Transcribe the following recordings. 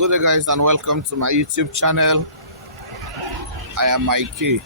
Good day guys and welcome to my YouTube channel. I am Mikey.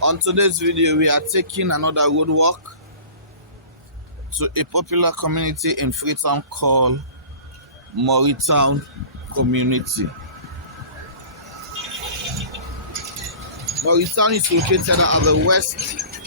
On today's video we are taking another road walk to a popular community in Freetown called Freetown community. Freetown is located at the west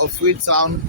of Freetown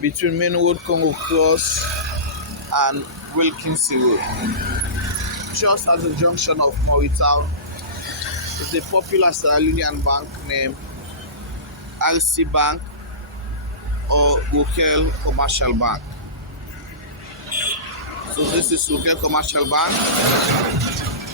between Main Road, Congo Cross and Wilkinson Road. Just at the junction of Freetown is a popular Sierra Leonean bank named RC Bank or Local Commercial Bank. So this is Local Commercial Bank.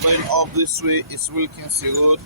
Going up this way is Wilkinson Road,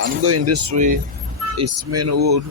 and going this way is Main Road,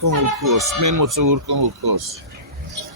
Congo Cross, Main Motor Road, Congo Cross.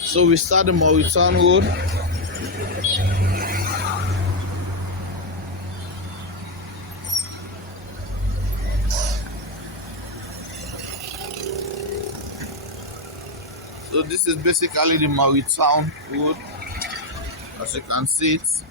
So we start the Freetown Road. So this is basically the Freetown Road, as you can see it.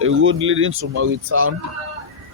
A road leading to Freetown,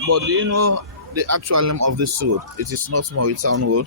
but do you know the actual name of this road? It is not Freetown Road.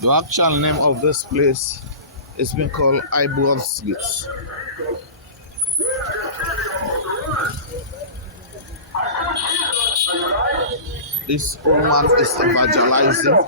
The actual name of this place is being called Eyebrow Street. This old man is evangelizing,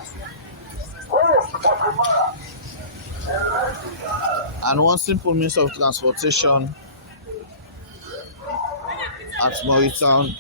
and one simple means of transportation at Freetown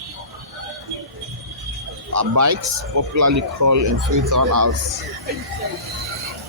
are bikes, popularly called in Freetown as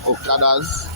Okadas.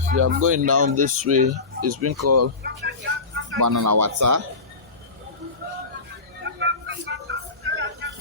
If you are going down this way, it's been called Banana Water.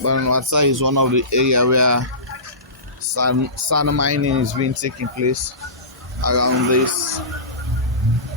Banana Water is one of the areas where sand mining is being taking place around this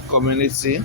community.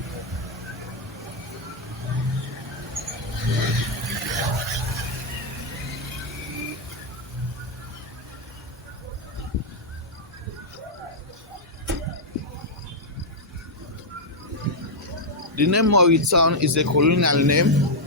The name Freetown is a colonial name.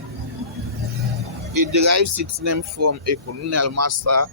It derives its name from a colonial master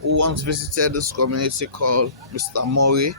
who once visited this community called Mr. Murray,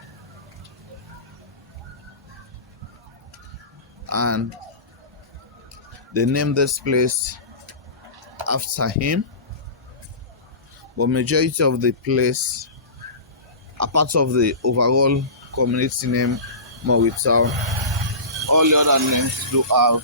and they named this place after him. But majority of the place, a part of the overall community name Freetown, all the other names do have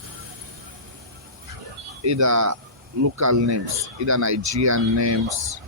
either local names, either Nigerian names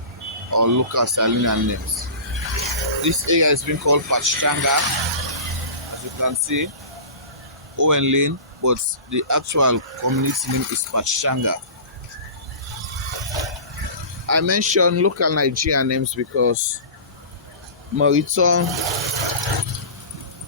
or local Sierra Leonean names. This area is being called Pachanga, as you can see, Owen Lane, but the actual community name is Pachanga. I mentioned local Nigerian names because Freetown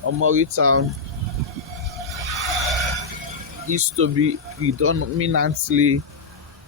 or Freetown used to be predominantly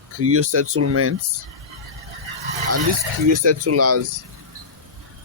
Creole settlements, and these Creole settlers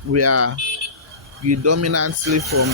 were predominantly from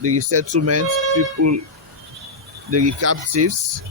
the settlement people, the captives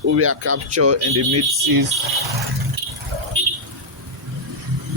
who were captured in the mid-seas,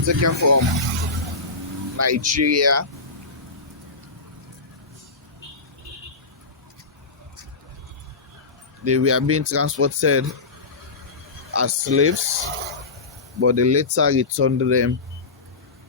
taken from Nigeria. They were being transported as slaves, but they later returned them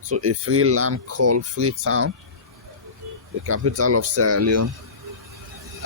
to a free land called Freetown, the capital of Sierra Leone,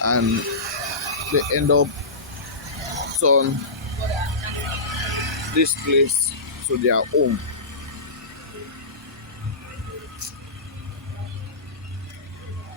and they end up turning this place to their home.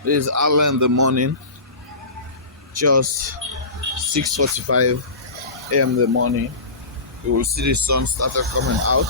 This is early in the morning, just 6:45 a.m. in the morning. You will see the sun started coming out.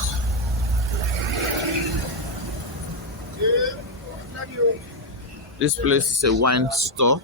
This place is a wine store,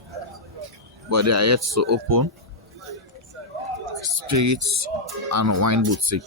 but they are yet to open. Spirits and wine boutique.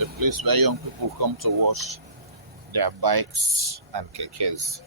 A place where young people come to wash their bikes and kekes.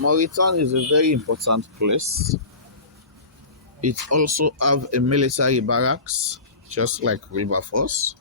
Freetown is a very important place. It also have a military barracks, just like Wilberforce,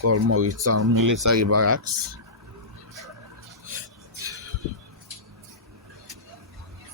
called Freetown Military Barracks.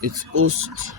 It hosts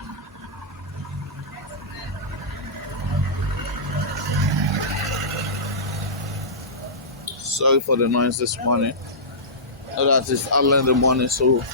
sorry for the noise this morning. Know that it's early in the morning, so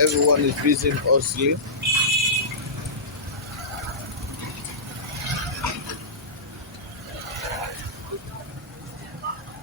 everyone is busy hustling.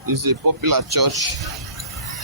It's a popular church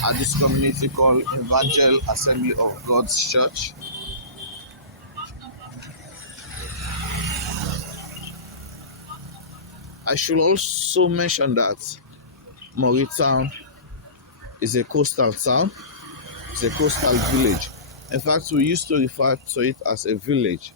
at this community called Evangel Assembly of God's Church. I should also mention that Freetown is a coastal town. It's a coastal village. In fact, we used to refer to it as a village.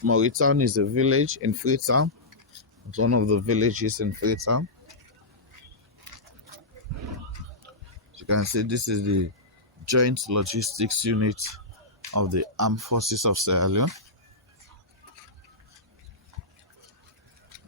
Freetown is a village in Freetown. It's one of the villages in Freetown. As you can see, this is the Joint Logistics Unit of the Armed Forces of Sierra Leone.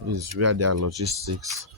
This is where their logistics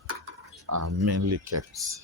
are mainly kept.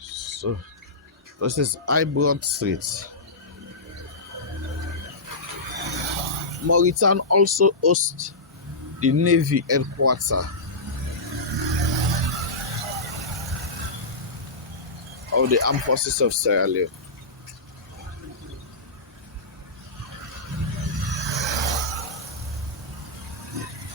So, this is Broad Street. Freetown also hosts the Navy headquarters of the Armed Forces of Sierra Leone.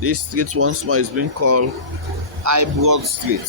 This street once more is being called Broad Street.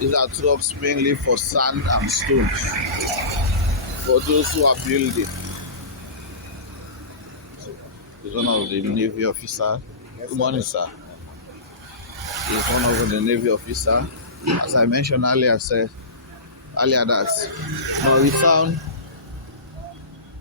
These are trucks mainly for sand and stones for those who are building. He's one of the Navy officers. Good morning, sir. He's one of the Navy officers. As I mentioned earlier, that Freetown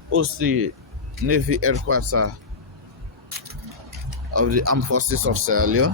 hosts the Navy headquarters of the Armed Forces of Sierra Leone.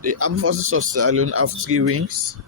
The Armed Forces of Sierra Leone have 3 wings.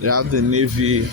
They have the Navy,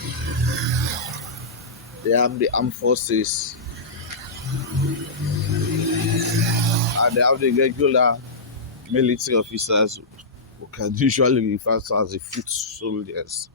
they have the Armed Forces, and they have the regular military officers who can usually refer to as the foot soldiers.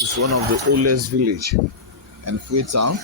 It's one of the oldest villages in Freetown.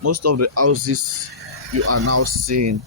Most of the houses you are now seeing,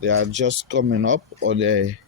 they are just coming up, or they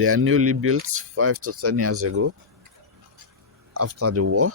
are newly built 5 to 10 years ago after the war.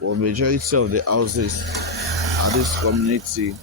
Well, majority of the houses at this community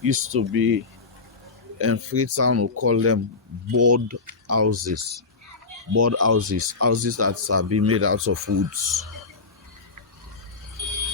used to be in Freetown, we call them board houses. Board houses, houses that are being made out of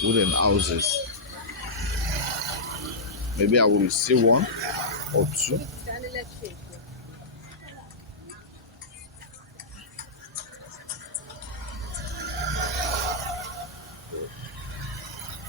wooden houses. Maybe I will see 1 or 2.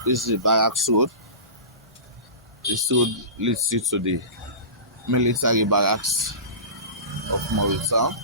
This is the barracks road. This road leads you to the military barracks of Freetown.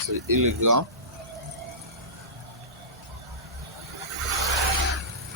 So illegal.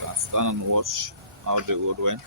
Can stand and watch how the road went.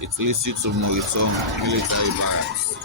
It leads you to Freetown military barracks.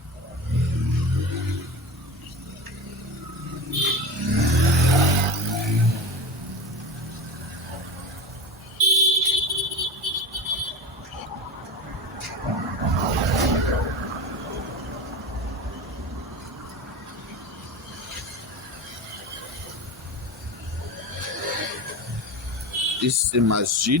This is the masjid.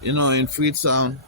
You know, in Freetown,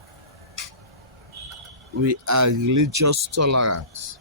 we are religious tolerant.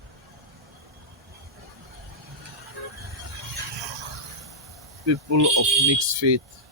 People of mixed faith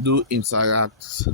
do interact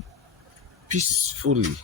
peacefully.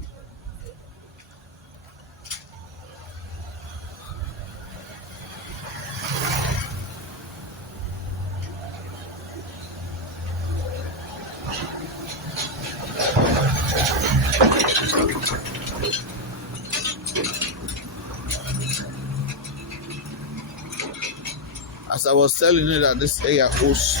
As I was telling you that this area hosts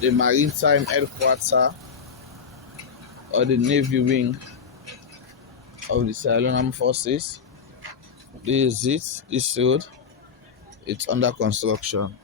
the maritime headquarters or the Navy wing of the Sierra Leone Armed Forces. This is it, this road. It's under construction,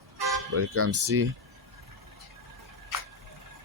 but you can see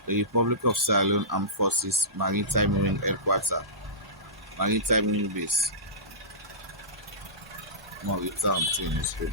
the Republic of Sierra Leone Armed Forces Maritime Wing Headquarters, Maritime Wing Base. Freetown Training School.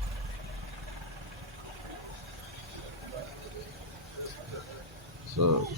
So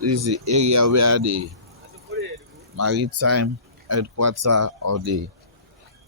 this is the area where the maritime headquarters or the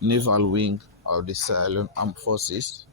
naval wing of the Sierra Leone Armed Forces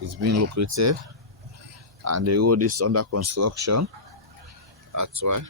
is being located, and the road is under construction. That's why.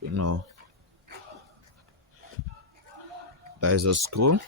You know, there is a school,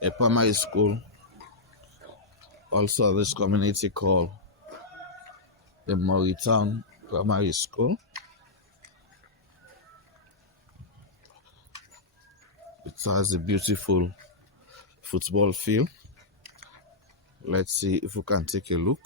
a primary school, also this community called the Freetown Primary School. It has a beautiful football field. Let's see if we can take a look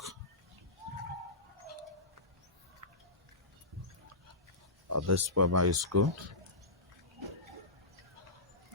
at this primary school.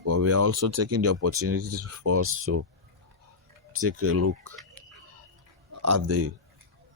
But we are also taking the opportunity for us to take a look at the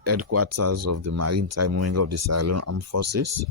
headquarters of the Maritime Wing of the Sierra Leone Armed Forces.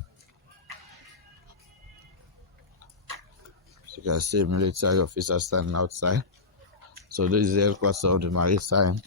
So you can see a military officer standing outside. So this is the headquarters of the Maritime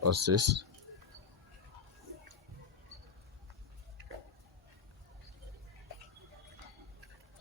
Forces.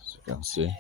So you can see.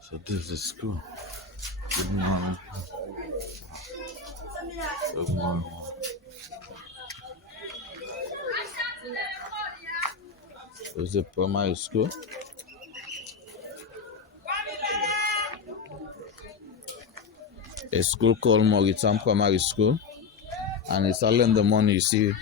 So this is the school. Good morning. Good morning. This is the primary school. A school called Freetown Primary School, and it's early in the morning. You see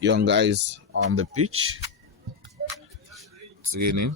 young guys on the pitch. It's raining.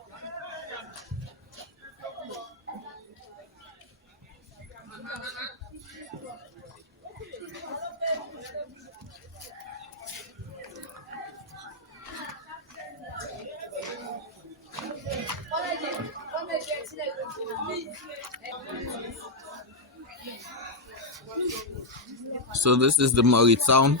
So this is the Freetown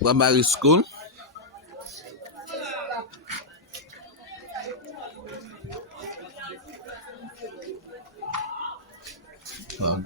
primary school.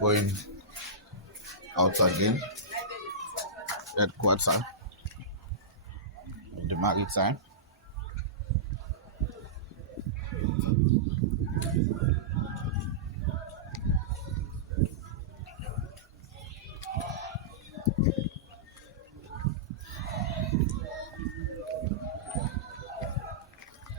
Going out again. Headquarters of the maritime.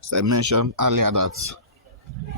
So I mentioned earlier that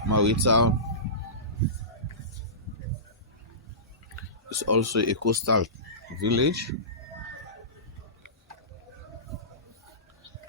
Freetown is also a coastal village.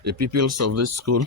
The pupils of this school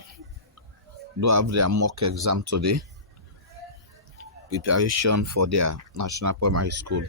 do have their mock exam today, preparation for their national primary school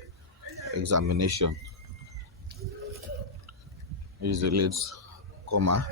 examination. He's the late comer.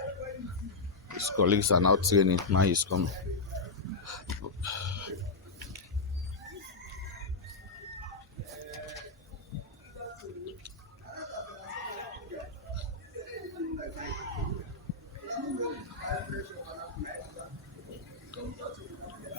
His colleagues are now training. Now he's coming.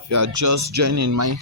If you are just joining my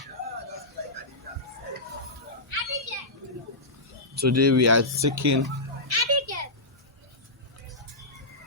today, we are taking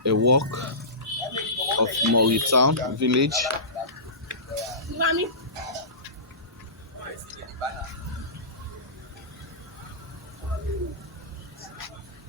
a walk of Freetown village.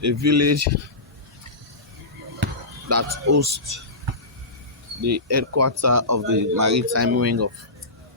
A village that hosts the headquarters of the maritime wing of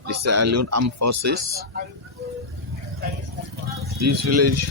the Sierra Leone Armed Forces. This village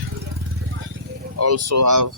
also have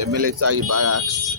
a military barracks,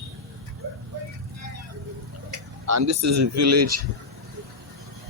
and this is a village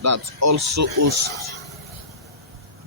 that also hosts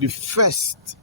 the first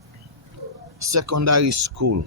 secondary school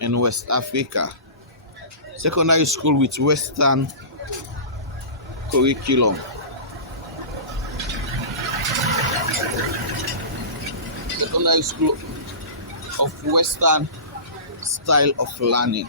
in West Africa. Secondary school with Western curriculum. Secondary school of Western style of learning.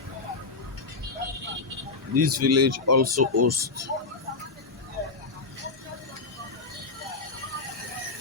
This village also hosts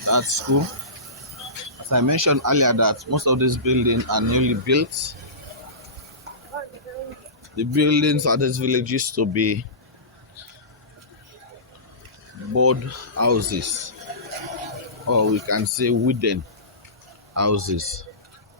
that school. As I mentioned earlier, that most of these buildings are newly built. The buildings at this village used to be board houses, or we can say wooden houses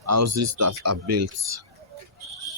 that are built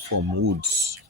from woods.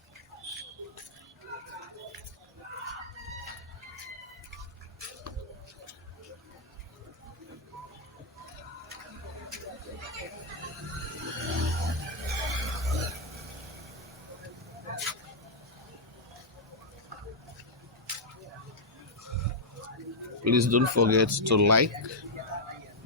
Please don't forget to like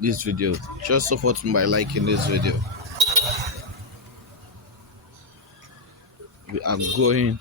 this video. Just support me by liking this video. We are going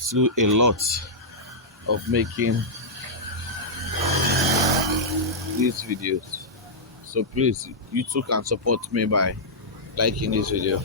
through a lot of making these videos, so please, you too can support me by liking this video.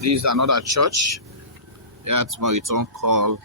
This is another church here at Freetown called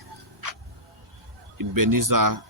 Ebenezer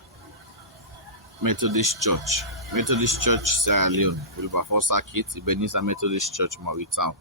Methodist Church. Methodist Church, Sierra Leone. Wilberforce Circuit, Ebenezer Methodist Church, Freetown.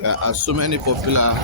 There are so many popular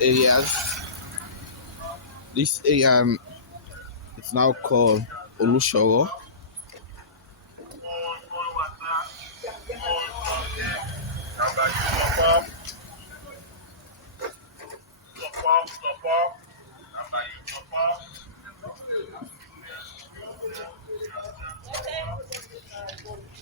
areas. This area is now called Olushoro.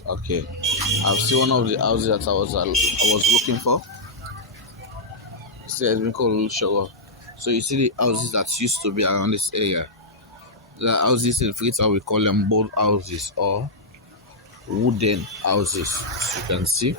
Okay, I've seen one of the houses that I was looking for. It says we call Olushoro. So you see the houses that used to be around this area. The houses in Freetown, we call them board houses or wooden houses. As you can see,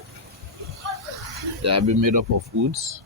they have been made up of woods.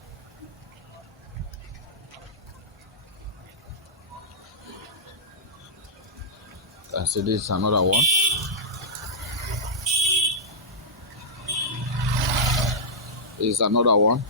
You can see this is another one. This is another one.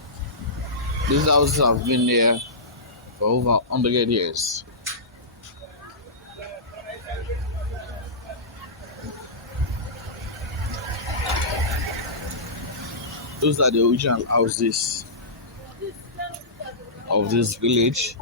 These houses have been there for over 100 years. Those are the original houses of this village.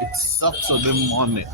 It's Saturday morning.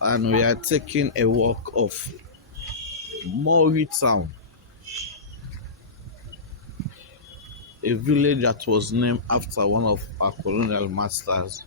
And we are taking a walk of Macaulay Town, a village that was named after one of our colonial masters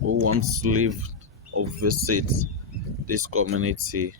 who once lived or visited this community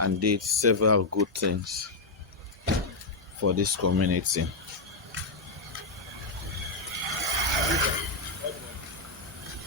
and did several good things for this community.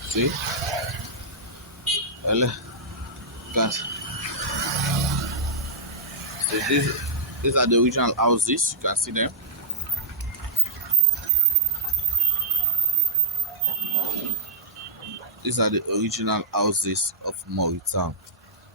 See? Well, guys. So these are the original houses. You can see them. These are the original houses of Macaulay Town.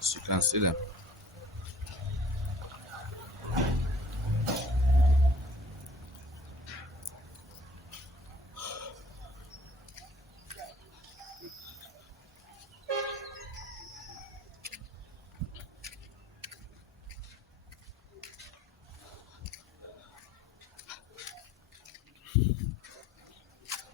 So you can see them.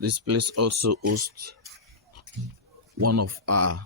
This place also hosts one of our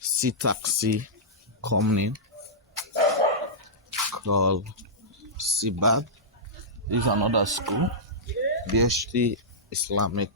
sea taxi company called Seabad. This is another school, BHT Islamic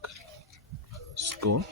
School.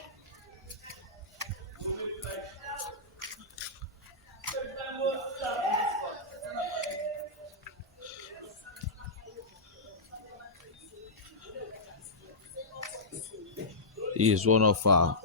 He is one of our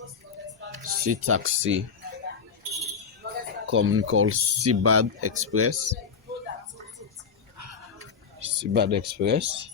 sea taxi company called Seabad Express. Seabad Express.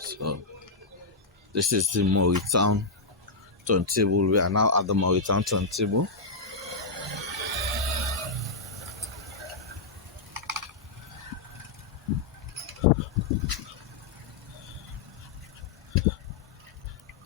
So this is the Macaulay Town turntable. We are now at the Macaulay Town turntable.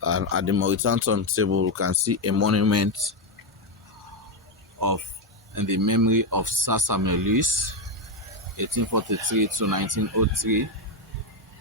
And at the Macaulay Town turntable, you can see a monument in the memory of Sir Samuel Lewis, 1843 to 1903,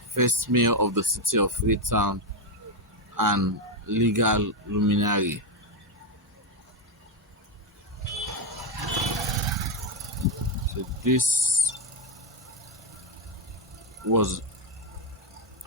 first mayor of the city of Freetown and legal luminary. So this was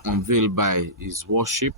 unveiled by His Worship,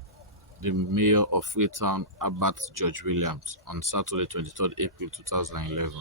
the Mayor of Freetown, Abbot George Williams, on Saturday, 23rd April 2011.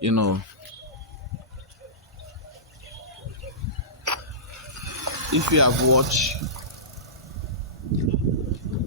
You know, if you have watched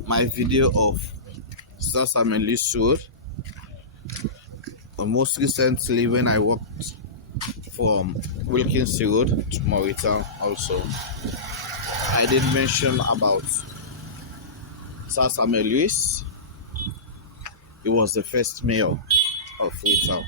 my video of Sir Samuel Lewis Road, most recently when I walked from Wilkinson Road to Macaulay Town also, I did mention about Sir Samuel Lewis. He was the first mayor of Freetown.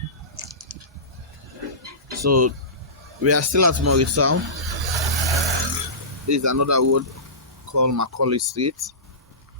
So we are still at Freetown. There is another road called Macaulay Street.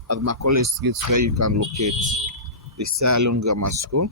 At Macaulay Street, where you can locate the Leone Grammar School.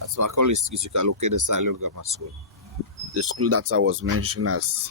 At Macaulay Street, you can locate the Leone Grammar School, the school that I was mentioning as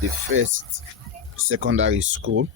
the first secondary school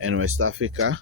in West Africa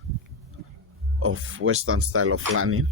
of Western style of learning.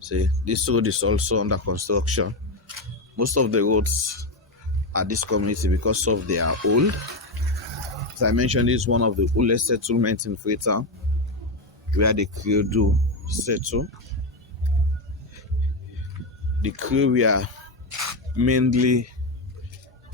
See, this road is also under construction. Most of the roads at this community, because of they are old. As I mentioned, this is one of the oldest settlements in Freetown, where the Crew do settle. The Crew were mainly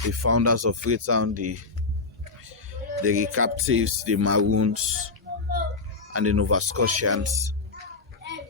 the founders of Freetown, the captives, the Maroons, and the Nova Scotians,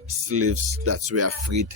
slaves that were freed.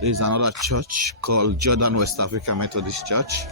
There is another church called Jordan West Africa Methodist Church.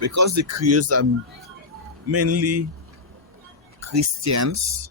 Because the Creoles are mainly Christians,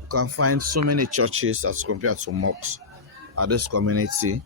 you can find so many churches as compared to mosques at this community.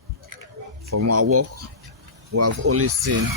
From our work, we have only seen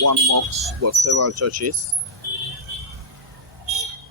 one mosque, but several churches.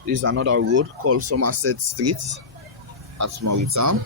This is another road called Somerset Street at Freetown.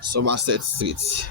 Somerset Street.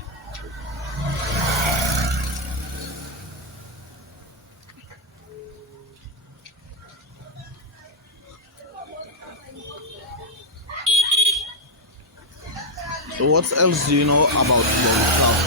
So what else do you know about Freetown?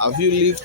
Have you lived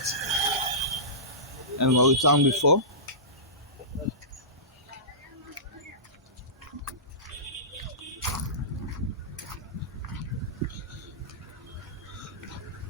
in Freetown before?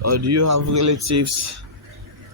Or do you have relatives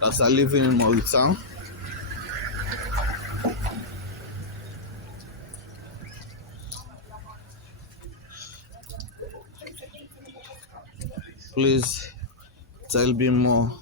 that are living in Freetown? Please tell me more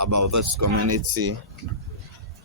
about this community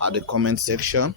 at the comment section.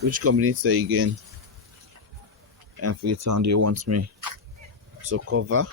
Which community again in Freetown do you want me to cover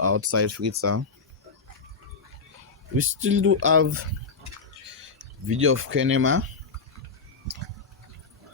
outside Freetown? We still do have video of Kenema.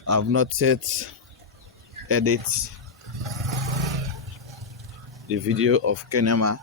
I've not yet edited the video of Kenema,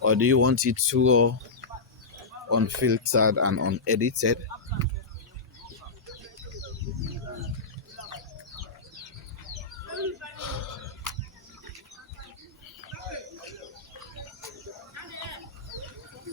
or do you want it raw, unfiltered and unedited?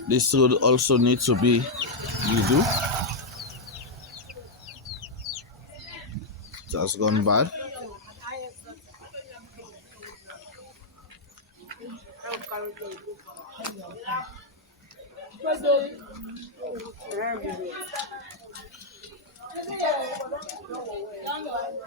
This road also needs to be redo. It has gone bad.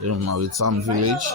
In Freetown village,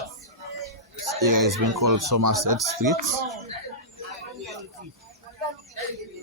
here has been called Somerset Street,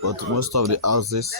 but most of the houses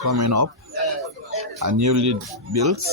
coming up are newly built,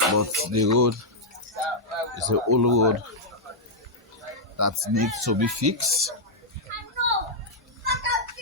but the road is an old road that needs to be fixed.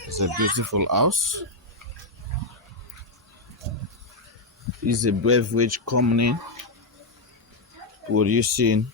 It's a beautiful house. It's a beverage company producing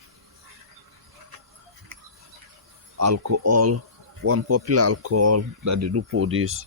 alcohol. One popular alcohol that they do produce,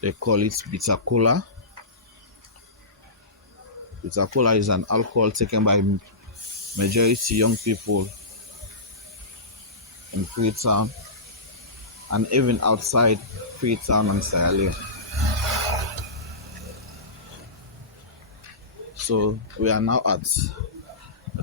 they call it bitter cola. Bitter cola is an alcohol taken by majority young people in Freetown and even outside Freetown and Sierra Leone. So we are now at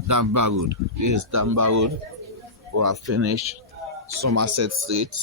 Damba Road. This is Damba Road. We have finished Somerset Street.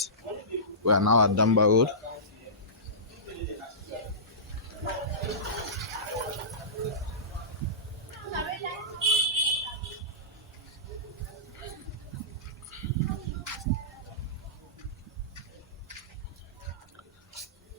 We are now at Damba Road.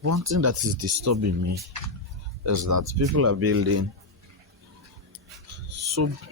One thing that is disturbing me is that people are building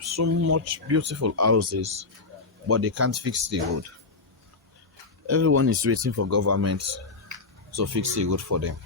so much beautiful houses, but they can't fix the road. Everyone is waiting for government to fix the road for them.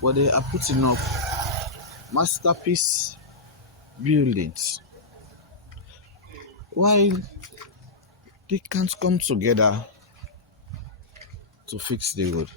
But they are putting up masterpiece buildings. Why they can't come together to fix the road?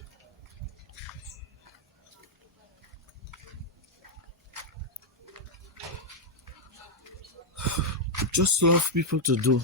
We just love people to do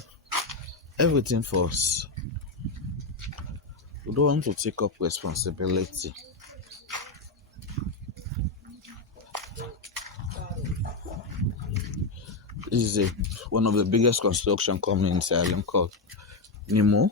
everything for us. We don't want to take up responsibility. This is one of the biggest construction companies in Ireland called Nemo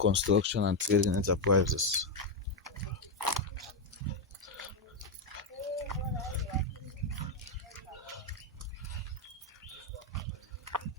Construction and Trading Enterprises.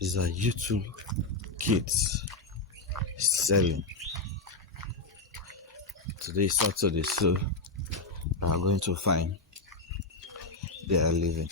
These are YouTube kids selling. Today is Saturday, so we are going to find they are living.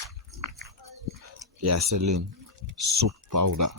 They are selling soap powder.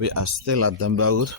We are still at Damba Road.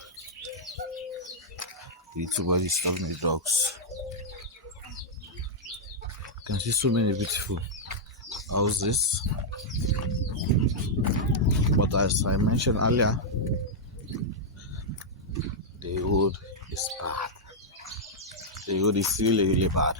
The YouTuber is talking the dogs. You can see so many beautiful houses. But as I mentioned earlier, the road is bad. The road is really bad.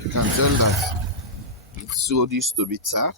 You can tell that this road used to be tar,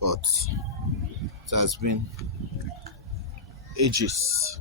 but it has been ages.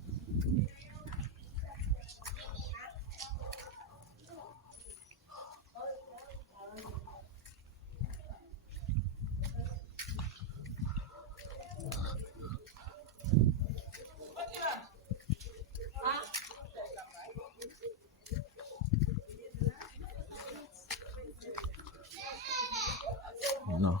No.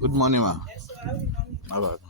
Good morning, ma. How about now?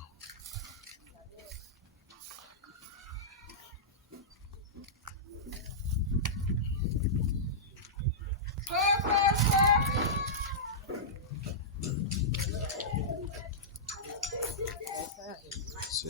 See.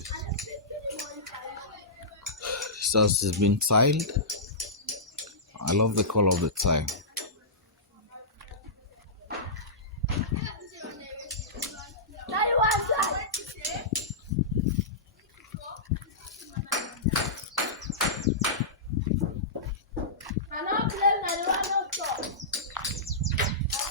This house has been tiled. I love the color of the tile.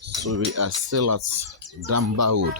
So we are still at Damba Road.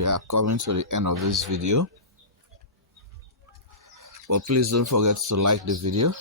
we are coming to the end of this video, but please don't forget to like the video.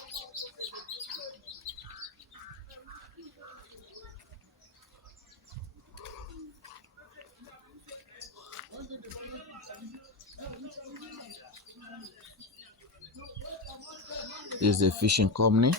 This is a fishing company.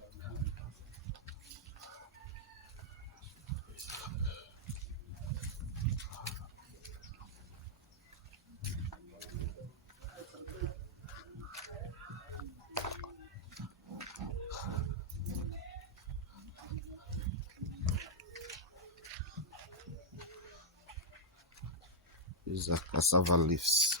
These are cassava leaves.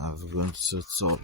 I've gone so tall.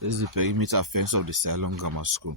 This is the perimeter fence of the Ceylon Grammar School.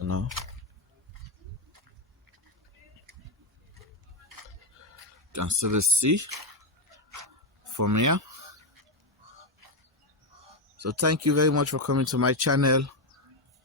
You know, you can see the sea from here. So thank you very much for coming to my channel.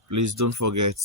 Please don't forget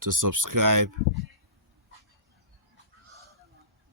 to subscribe.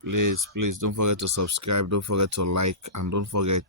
Please don't forget to subscribe. Don't forget to like, and don't forget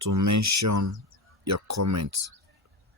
to mention your comments.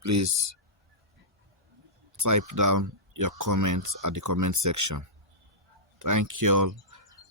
Please type down your comments at the comment section. Thank you all.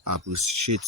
I appreciate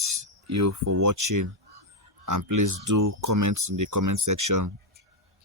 you for watching, and please do comment in the comment section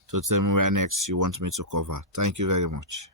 to tell me where next you want me to cover. Thank you very much.